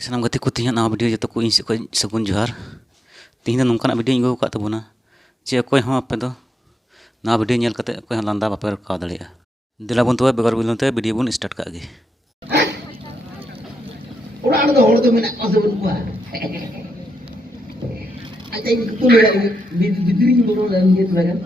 Sanam gati ku tinya nawa video joto ku ᱤᱧ ᱥᱮᱫ ᱠᱷᱚᱱ ᱥᱟᱹᱜᱩᱱ ᱡᱚᱦᱟᱨ ᱛᱤᱦᱤᱧ ᱫᱚ ᱱᱚᱝᱠᱟᱱᱟᱜ ᱵᱷᱤᱰᱤᱭᱳᱧ ᱟᱹᱜᱩ ᱟᱠᱟᱫ ᱛᱟᱵᱚᱱᱟ ᱡᱮ ᱚᱠᱚᱭ ᱦᱚᱸ ᱟᱯᱮ ᱫᱚ ᱱᱚᱣᱟ ᱵᱷᱤᱰᱤᱭᱳ ᱧᱮᱞ ᱠᱟᱛᱮ ᱚᱠᱚᱭ ᱦᱚᱸ ᱞᱟᱸᱫᱟ ᱵᱟᱯᱮ ᱨᱟᱠᱟᱵ ᱫᱟᱲᱮᱭᱟᱜᱼᱟ ᱫᱮᱞᱟ ᱵᱚᱱ ᱛᱚᱵᱮ ᱵᱮᱜᱚᱨ ᱵᱤᱞᱚᱢ ᱛᱮ ᱵᱷᱤᱰᱤᱭᱳ ᱵᱚᱱ ᱥᱴᱟᱨᱴ ᱠᱟᱜ ᱜᱮ orang ada hor tu menak kau sebut kuah. Ada yang betul ya, bidring betul dalam gitu kan.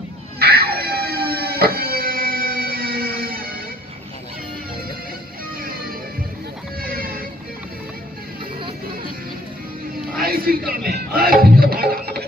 Ayo sih kami, ayo kita berangkat.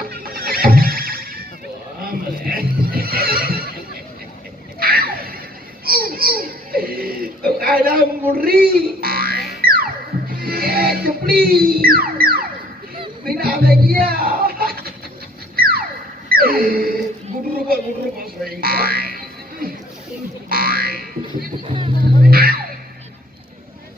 Ada muri. Cepli, mina bagia. Gudur apa sayang.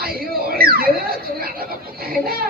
Ayo orang jelas jangan ada apa-apa.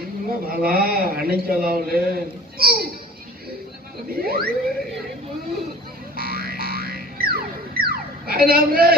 Ini malah aneh calau len. Hai namre.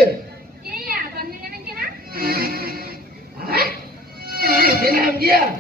Kenapa dia?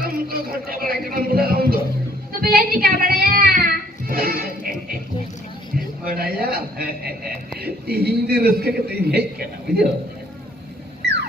Kamu kau kata orang kenal muda kamu tu? Tu pilih jika beraya. Beraya? Ini rezeki kita ini kan, betul?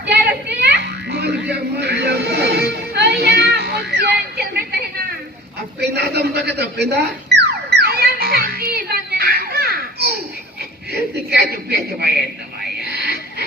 Ya rezekinya? Maria. Oh ya, ujian cermat tehna. Apa yang ada muda kata apa yang ada? Ayah menangi banyak na. Tiga cukup cuma yang namanya.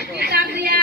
Kita dia,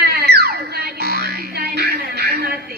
lagi kita ini na, mati.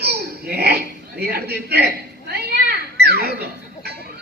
Lihat itu. Oh ya. Ayo kau.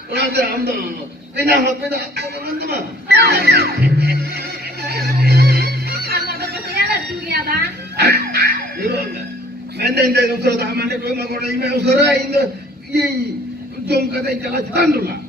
Orang tu am tu. Pindah. Teman-teman. Kamu apa punya lah dunia bang? Mending dari usaha taman itu mah kalau ini usaha ini jom kata jalan cetan dulu lah.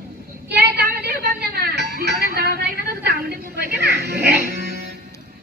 Ya kamu dia bang ya mah. Di mana dalam lagi na tu kamu dia pun baik na.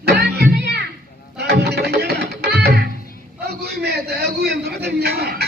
Bang ya. Taman di mana mah? Nah. Aku yang tempat mah.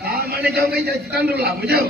Taman ini jom kata jalan cetan dulu lah, betul?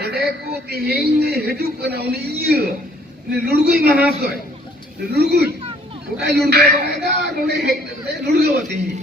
Jadi aku ini hidup kena ini ini lurgui mahasoi, lurgui. Bukan lurgui apa ada, lurgui apa sih?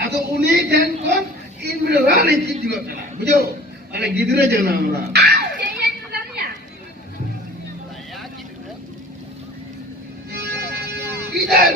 Atau unik dan kon ini benar ini juga kena, betul? Ada gitu aja nama. Ya yang sebenarnya.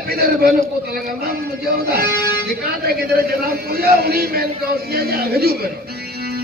Kita banyak kota lagi mam jauh dah. Dikata kita jalan punya ini main kau siapa hidup kan?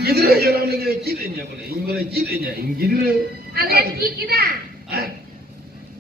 Gitu jalan lagi citenya boleh, ini gitu. Ada kita.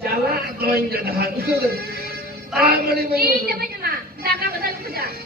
Jalan atau yang jadi harus tu. Taman ini Ini mana? apa cuma?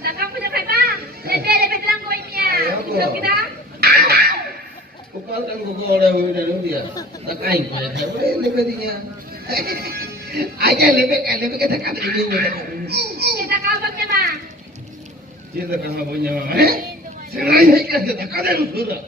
Dakam punya kai bang. Lebih bilang kau ini ya. Untuk kita. Kukal kan kukal orang dia. Tak kain kau ya. Lebih dia. Aja lebih kata ini. Kita kau bang ya bang. Kita kan punya. Selain itu kita kata sudah.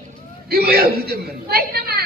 Ibu yang sudah mana? Baik nama.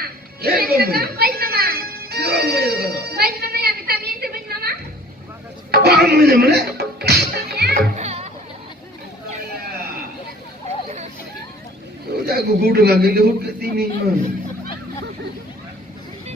Baik nama. Baik nama yang kita minta baik nama. Paham mana? Udah aku bodoh lagi lu ke sini mana?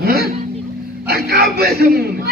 Hah? Tak apa semua.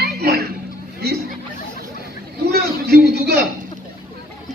Sudah sudah juga.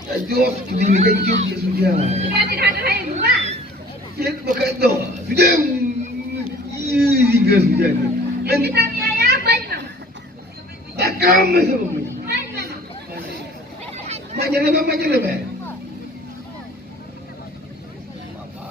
Jauh ini kan cuci sudah. Kita tidak ada lagi dua. Dia pakai tu. Sudah. Ini sudah. Kita ni ayah baik nama. Tak kamu semua. Baik nama. Macam apa?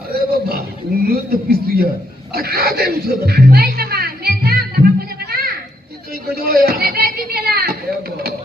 Aduh bapa, unut tepis tu ya. Akak ada sudah. Baik nama. Mendam dakam punya mana? Itu ikut ya. Lebih di bila. Ya bapa.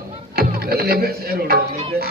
Lebih serol lebih.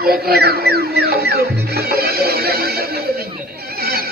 Bukan aku unut.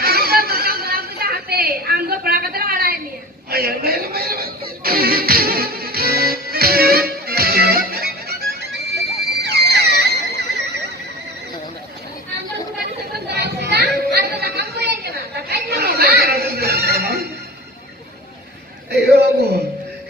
Anda bakal dalam kita HP. Anda pernah kata ada ini. Ayah. Anda sudah disebut dalam kita. Anda dakam punya cuma. Dakam nama bang. Ayo aku.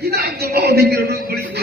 Kita tu mau tinggal dulu kulit.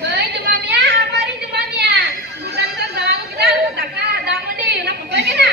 Baik demamnya. Apa ini demamnya? Bukan kan dalam kita. Dakam. Dalam ini. Nak pokoknya na.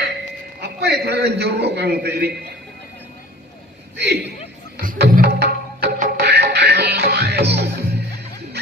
Apa yang terang jorok kamu tadi?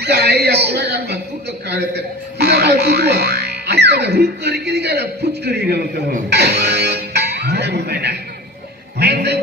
Saya pernah kan batu dekat. kalau tu tu, asal dah hook kari kiri kan, push kiri kan tu. Saya mana? Main dek.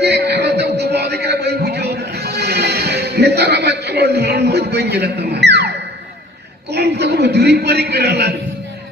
Dek kalau tahu tu bawa dek apa ibu jauh. Neta rabat kalau orang mau jual jelas teman. Kau tak mau juri pari keralan.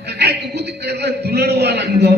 Kakai kuku tu keralan dular walang tu.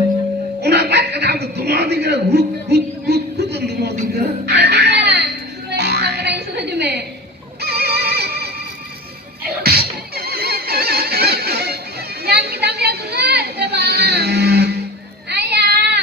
Orang baik kata aku tu mau dek hook tu mau dek. Sudah jume. Yang kita punya dulur, coba. Ayah.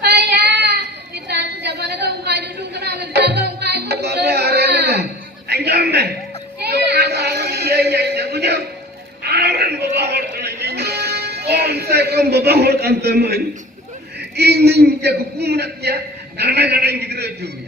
Ayah. Kita sudah pada dong kaju dong kena minta dong kaju. Bapak hari ni, anjam ni. Ada orang iya, bujang. Aran bapak orang kena ini. Orang saya kan bapak orang kan teman. Ini jago kumunatnya, gana-gana yang kita cuci.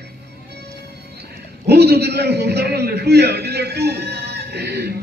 Hudu dilang sumberlah lesu ya, di lesu.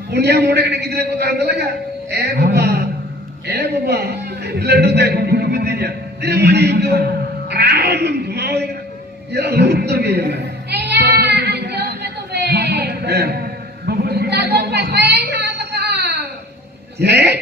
Punya muda kena kita lepas anda laga. Bapa, lesu dek, dulu betinya. Tidak mana itu, ram mau ini. Ya lesu tu dia. Ayah, anjom itu be. Dadon pasayang apa kau? Cek.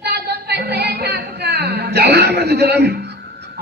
Dadon pasayang apa kau? Jalan tu jalan.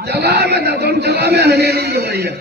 Jalan dadon jalan hanya ini tu ya.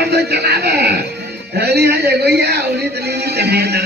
Aku jalan. Hari aja goya, uli tadi ni terhenda.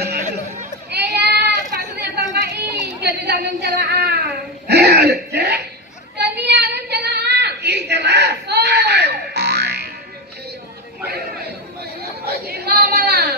Ayah, pasnya tambahin, jadi jangan celaan. Cek. Kami yang celaan. Jalan. Oh, mama lah.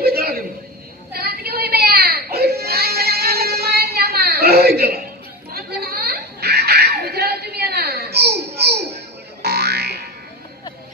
Salah tiga hui bayar. Jangan apa teman jama. Bujang tu biara.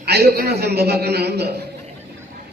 Ayo kena sama bapak kena anda.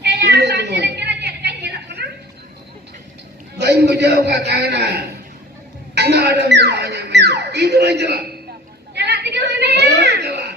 Ayah, pasnya kira cek kan jelak kena. Baik bujau kata kena. Kena ada mulanya macam. Itu aja lah. Salah tiga hui bayar. Jalan.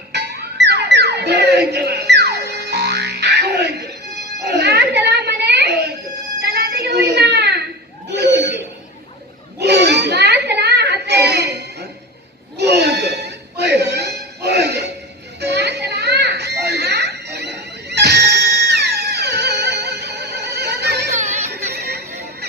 Salah tiga hui bayar. Jalan. Bang, salah mana? Salah tiga hui bayar. Bang, salah hati. Bang, salah.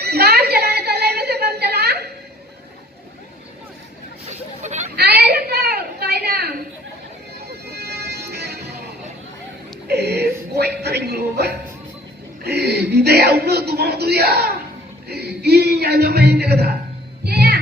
Bang, jalan itu lagi sebab jalan. Ayah itu, kainam. Ida ya udah tu mau tu ya. Ini hanya main dia kata. Ya,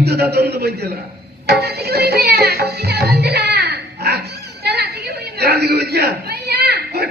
Itu dah tuan tu penjela. salah tiga hui bayar. Tidak bang jalan. Ah, Salah tiga hui bayar. jangan tiga baca. Ayah. Hot,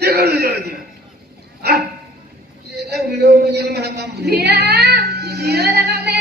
jangan lu jalan dia. Ah, kita belum menyelamat apa. Dia dah kami.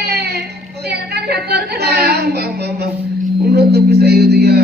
Biarkan catur kena. Bang. Unut tu bisa itu ya.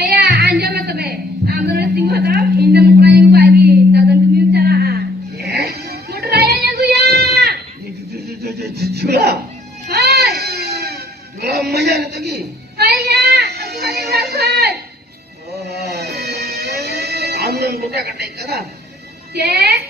Ayah, anjam itu be. Ambil tinggal terus. Indah mau kurang yang bagi. Datang ke mimpi jalan. Ya, Motor ayahnya gue ya. jual. Hai. Jual macam ni lagi. Ayah, aku balik langsung. Oh, ambil budak kata kata. Cek.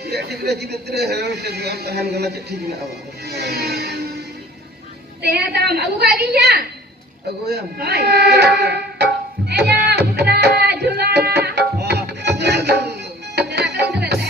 Tidak tidak harus dengan tahan kena cek tinggi nak awak. Teh tam, aku bagi ya. Aku yang. Hai. Ayah, buka jula. Ah, Jalan kering tu betul.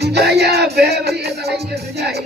Sujaya beri kita lengkap sujai.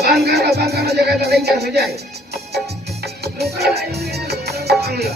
Bangkara jaga kita lengkap sujai. Bukan ini bangga.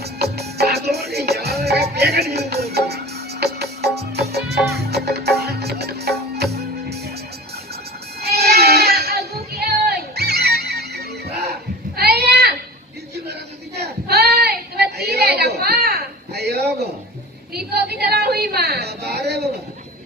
Atau ini jalan ya kan ini. Ayah, aku kioi. Ayah. Ini mana sujai? Hai, tempat tira apa? Ayo go. Dito kita lahui mah. Bare baba.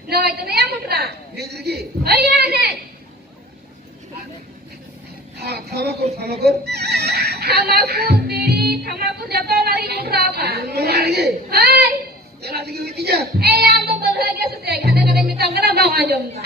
No, itu dia mutra. Hijriki. Ayah nek. Thamakur. Thamaku biri, thamaku jatuh lagi mutra apa? Mana lagi? Hai. Jalan lagi witinya. Ayah, aku berharga sesuai. Kadang-kadang minta kena bau aja mutra.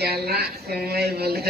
Jalan semai boleh.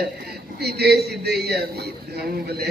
Video ya, boleh.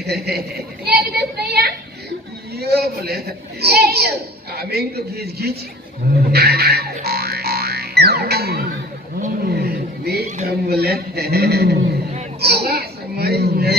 Ini kita sebenarnya. boleh. Ya, iya. Kambing tu giz-giz. Ni dah boleh. Salah sama ini.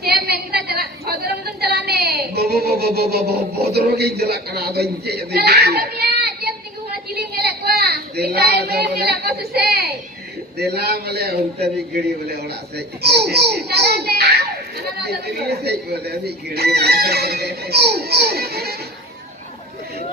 Cemen kita jalan, kotoran tuh jalan nih. Bodoh ke jelak kena ada ince jadi. Jalan kami jam tinggu hati ngelak gua. Kita ini tidak kau susah. Dela boleh untuk digeri boleh orang saya. Jalan deh. Digeri saya boleh digeri.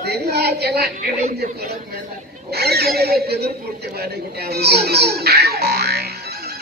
Dela jelak kering je kalau mana. Orang jelak kedur pun cuma ada kita ambil.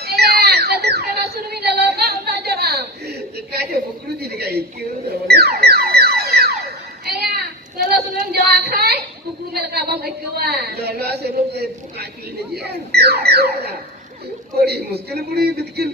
Iya, kata sekarang suruh minta loka untuk jalan. Jika je pukul jadi kayak itu. Iya, kalau suruh jalan kai, buku mereka bang kekuan. Dala sebelum saya buka ini dia. Beri muskil beri betul.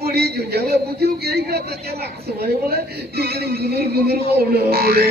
Beri junjanglah bujuk kayak kata jelak semua boleh digering gunur Allah boleh.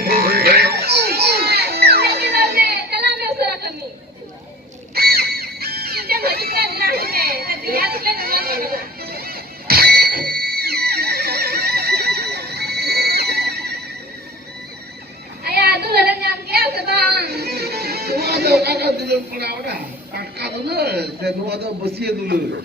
Jalan usaha kami. Jangan lagi kan nih. Tadi lihat kan nama. Ayah, tu dah nyampe sebang. Dua tu kakak dulu pernah ada. Kakak dulu, dan dua tu bersih dulu.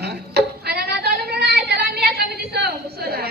Hah? Anak-anak tu belum nak jalan dia kami disong. Busura.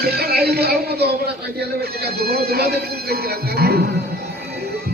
Bukan air tu apa tu apa nak kaji lewat cakap dua tu pun kerja kamu.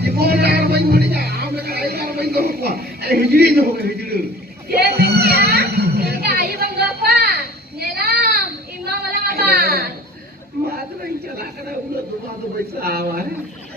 Di mana air main mana ya? Ambil air main kau apa? Hijri tu hijri. Dia mikir, ini ayah bang apa? Nyelam, imam malang apa? Mak tu yang celak kena ulat tu tu bersawah.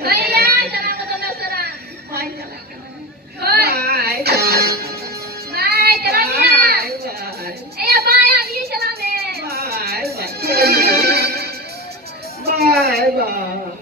Ayah, jalan ke tanah serang. Mai celak kena. Hoi, Mai. bye, jalannya. Mai. Ayah, bye, ini jalan deh. Bye bye.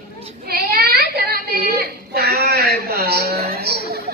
Ayah, jalan deh. Bye bye.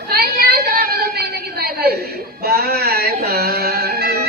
Ayah, jalan belum main lagi, bye bye. Bye bye.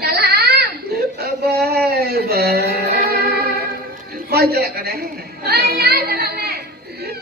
Jalan. Bye bye. Mai jalan kena. Ayah, jalan deh.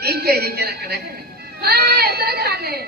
Ike je jalan kena. Hai, sudah jalan deh.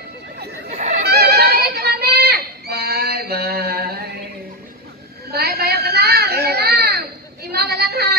Ayah, jalan deh. Bye bye. Bye bye, yang kenal, jalan. Imam malang ha.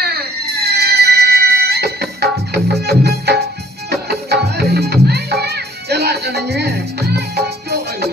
Jalan kenanya. Cok ayo.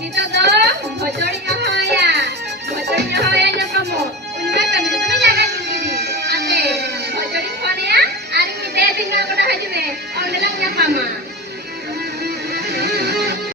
Kita dong, bocor